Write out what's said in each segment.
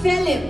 Philip.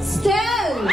Stel.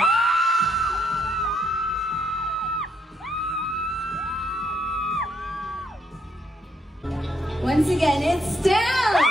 Once again, it's Stel.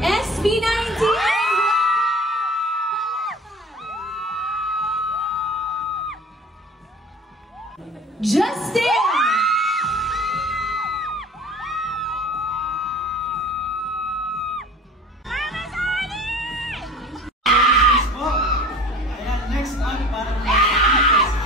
SB19. Justin! Next up, para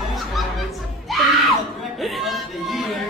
postcards, favorite record of the year.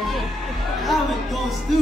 How it goes to...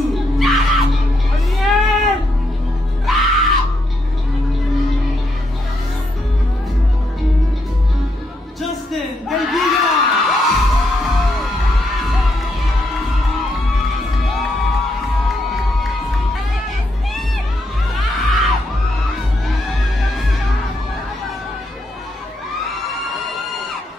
Justin, Kaibigan!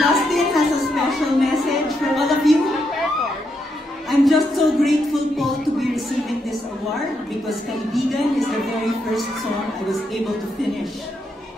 Justin has a special message for all of you. I'm just so grateful, Paul, to be receiving this award because Kaibigan is the very first song I was able to finish.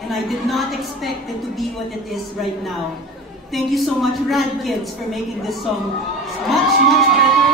And I did not expect it to be what it is right now. Thank you so much, Rad Kids, for making this song much, much better.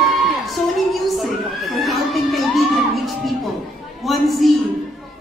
Sony Music for helping Kaibigan reach people. 1Z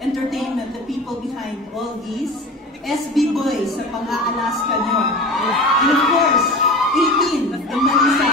Entertainment, the people behind all these. SB Boys sa pang-aalaska nyo. And of course, 18, the Marisa.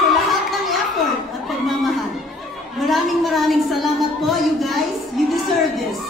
Sa lahat ng effort at pagmamahal. Maraming salamat po, you guys. You deserve this.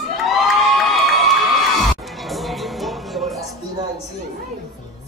SB19.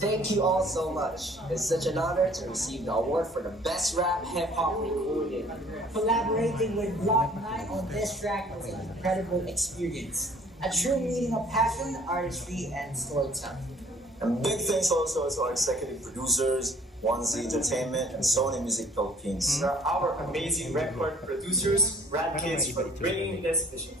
Thank you all so much. It's such an honor to receive the award for the Best Rap Hip Hop Recording. Collaborating with Block 9 on this track was an incredible experience. A true meeting of passion, artistry, and storytelling. And big thanks also to our executive producers, 1Z Entertainment and Sony Music Philippines. Our amazing record producers, Rad Kids, for bringing this vision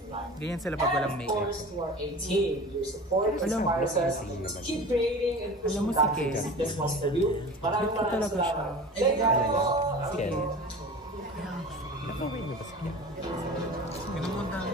to life. Ganyan sila pag walang And of makeup. course, to our A-team, your support inspires us to keep creating and pushing back this one's for you. Maraming salamat. Thank you.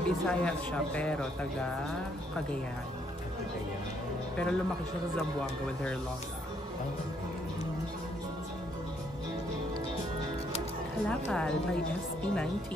Bisaya siya pero taga Cagayan. Pero lumaki siya sa Zamboanga with her lola. Kalakal by SB19.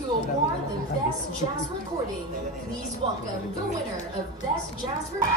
To award the Best Jazz Recording, please welcome the winner of Best Jazz Recording.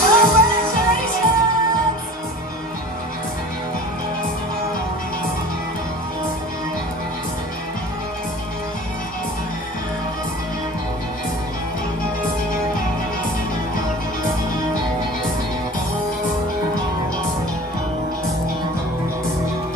Congratulations!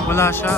Wala siya.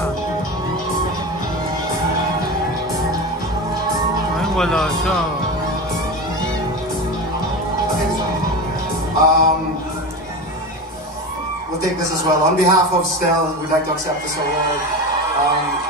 Ay, wala siya. We'll take this as well. On behalf of Stel, we'd like to accept this award.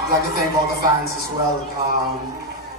We'd like to thank all the fans as well,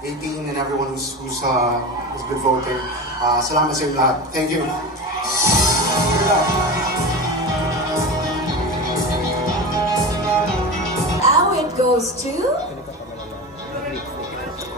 18 and everyone who's been voting. Salamat sa inyo lahat. Thank you. Now it goes to...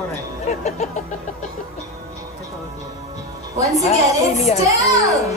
Correct. Once again, it's Stel!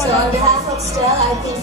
So on behalf of Stel, I think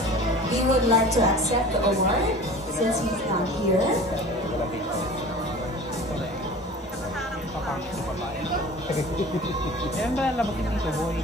he would like to accept the award since he's not here. Ayan ba lalabas yung dito, boy?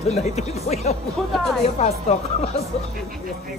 Tonight with boy ako. Ano yung pastok?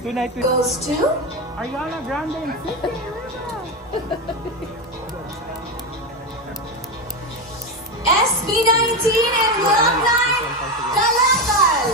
Tonight with... Goes to... Ariana Grande and City. SB19 and Block 9, Kalakal!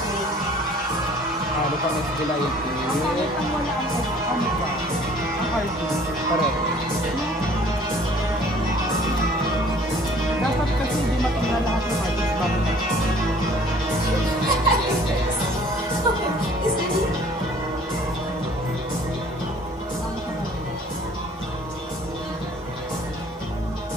Ano pa na sila yung Ang wala ang artist. Correct. Dapat Dapat kasi hindi matingnan lahat ng artist bago na. Isn't it?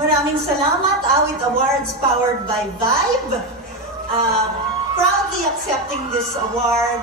Maraming salamat, Awit Awards powered by Vibe. Proudly accepting this award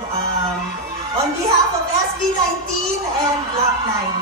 on behalf of SB19 and Block 9.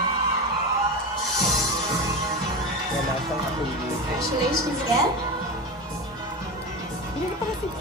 Congratulations again.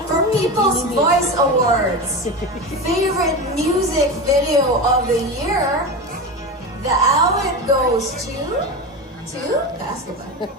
For People's Voice Awards, favorite music video of the year, the Awit goes to basketball.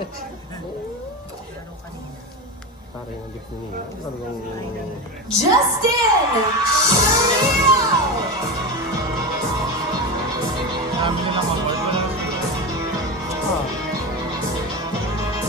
Parang yung gift niya. Justin Shariel!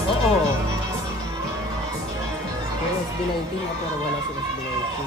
Oo. May SB19 na pero wala sa SB19.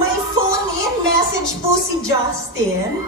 May phone-in message po si Justin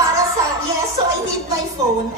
para sa, yes, so I need my phone.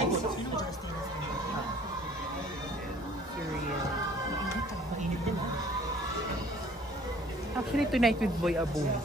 Actually, Tonight with Boy Abunda.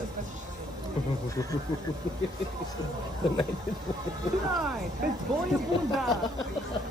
Tonight with Boy Abunda.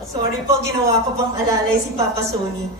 Sorry po, ginawa ko pang alalay si Papa Sony.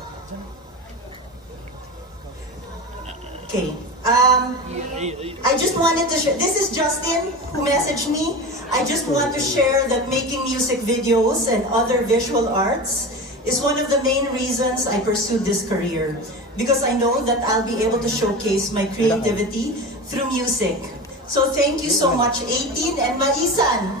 Okay. I just wanted to share, this is Justin who messaged me. I just want to share that making music videos and other visual arts is one of the main reasons I pursued this career, because I know that I'll be able to showcase my creativity through music. So thank you so much, 18 and Maisan,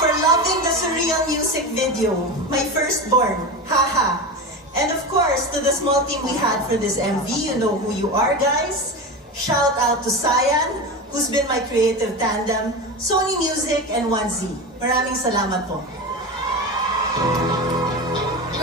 for loving the surreal music video, my firstborn, haha. And of course, to the small team we had for this MV, you know who you are, guys. Shout out to Sayan, who's been my creative tandem, Sony Music and 1Z. Maraming salamat po.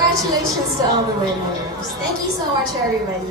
Congratulations to all the winners. Thank you so much, everybody.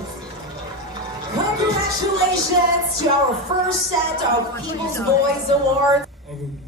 Congratulations to our first set of People's Voice Awards.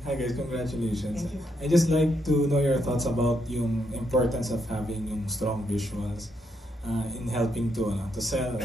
Hi guys, congratulations. I just like to know your thoughts about yung importance of having yung strong visuals in helping to sell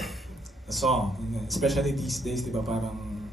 a song. Especially these days, di ba, parang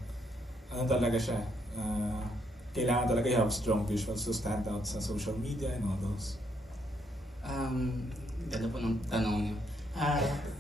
ano talaga siya, kailangan talaga you have strong visuals to stand out sa social media and all those. Ganda po ng tanong niyo.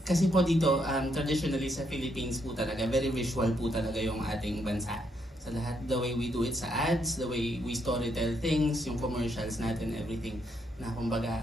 Kasi po dito, traditionally sa Philippines po talaga, very visual po talaga yung ating bansa. Sa lahat, the way we do it sa ads, the way we storytell things, yung commercials natin, everything. Na kumbaga,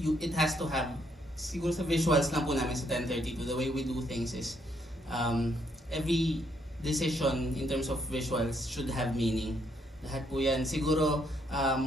it has to have, siguro sa visuals lang po namin sa 1032, the way we do things is, every decision in terms of visuals should have meaning. Lahat po yan. Siguro,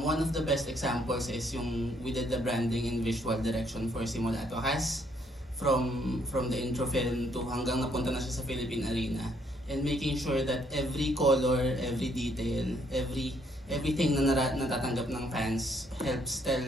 one of the best examples is yung we did the branding and visual direction for Simula to Has, from the intro film to hanggang napunta na siya sa Philippine Arena. And making sure that every color, every detail, everything na natatanggap ng fans helps tell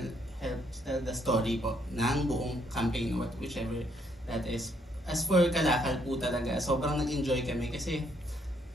the story po ng buong campaign, whichever that is. As for Kalakal po talaga, sobrang nag-enjoy kami kasi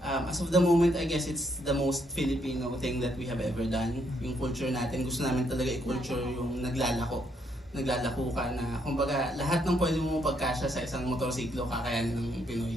as of the moment, I guess it's the most Filipino thing that we have ever done. Yung culture natin, gusto namin talaga i-culture yung naglalako. Naglalako ka na, kumbaga, lahat ng pwede mo pagkasya sa isang motorsiklo kakayanin ng Pinoy.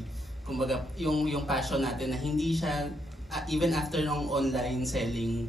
Kumbaga, yung passion natin na hindi siya, even after ng online selling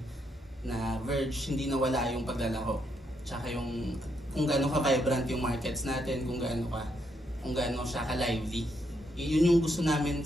na Verge, hindi nawala yung paglalako. Tsaka yung, kung gaano ka-vibrant yung markets natin, kung gaano siya ka-lively. Yun yung gusto namin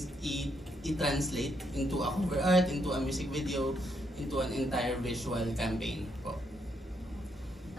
i-translate into a cover art, into a music video, into an entire visual campaign po.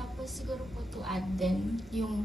Tapos siguro po to add din yung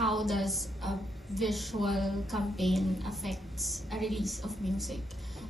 how does a visual campaign affects a release of music.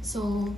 So,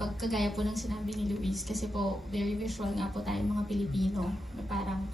pagkagaya po ng sinabi ni Luis, kasi po very visual nga po tayo mga Pilipino, na parang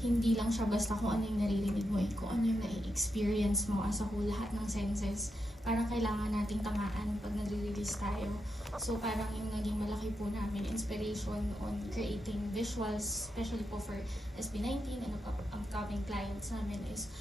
hindi lang siya basta kung ano yung naririnig mo, kung ano yung na-experience mo as a whole, lahat ng senses. Parang kailangan nating tangaan pag nag-release tayo. So parang yung naging malaki po namin inspiration on creating visuals, especially po for SB19 and upcoming clients namin is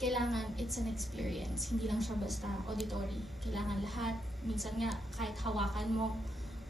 kailangan it's an experience. Hindi lang siya basta auditory. Kailangan lahat. Minsan nga, kahit hawakan mo,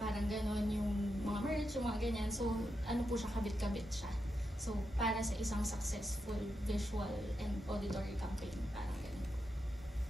parang ganon yung mga merch, yung mga ganyan. So, ano po siya, kabit-kabit siya. So, para sa isang successful visual and auditory campaign, parang ganon.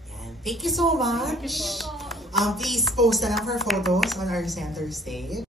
Yan. Thank you so much. Thank you po. Please post na lang for photos on our center stage.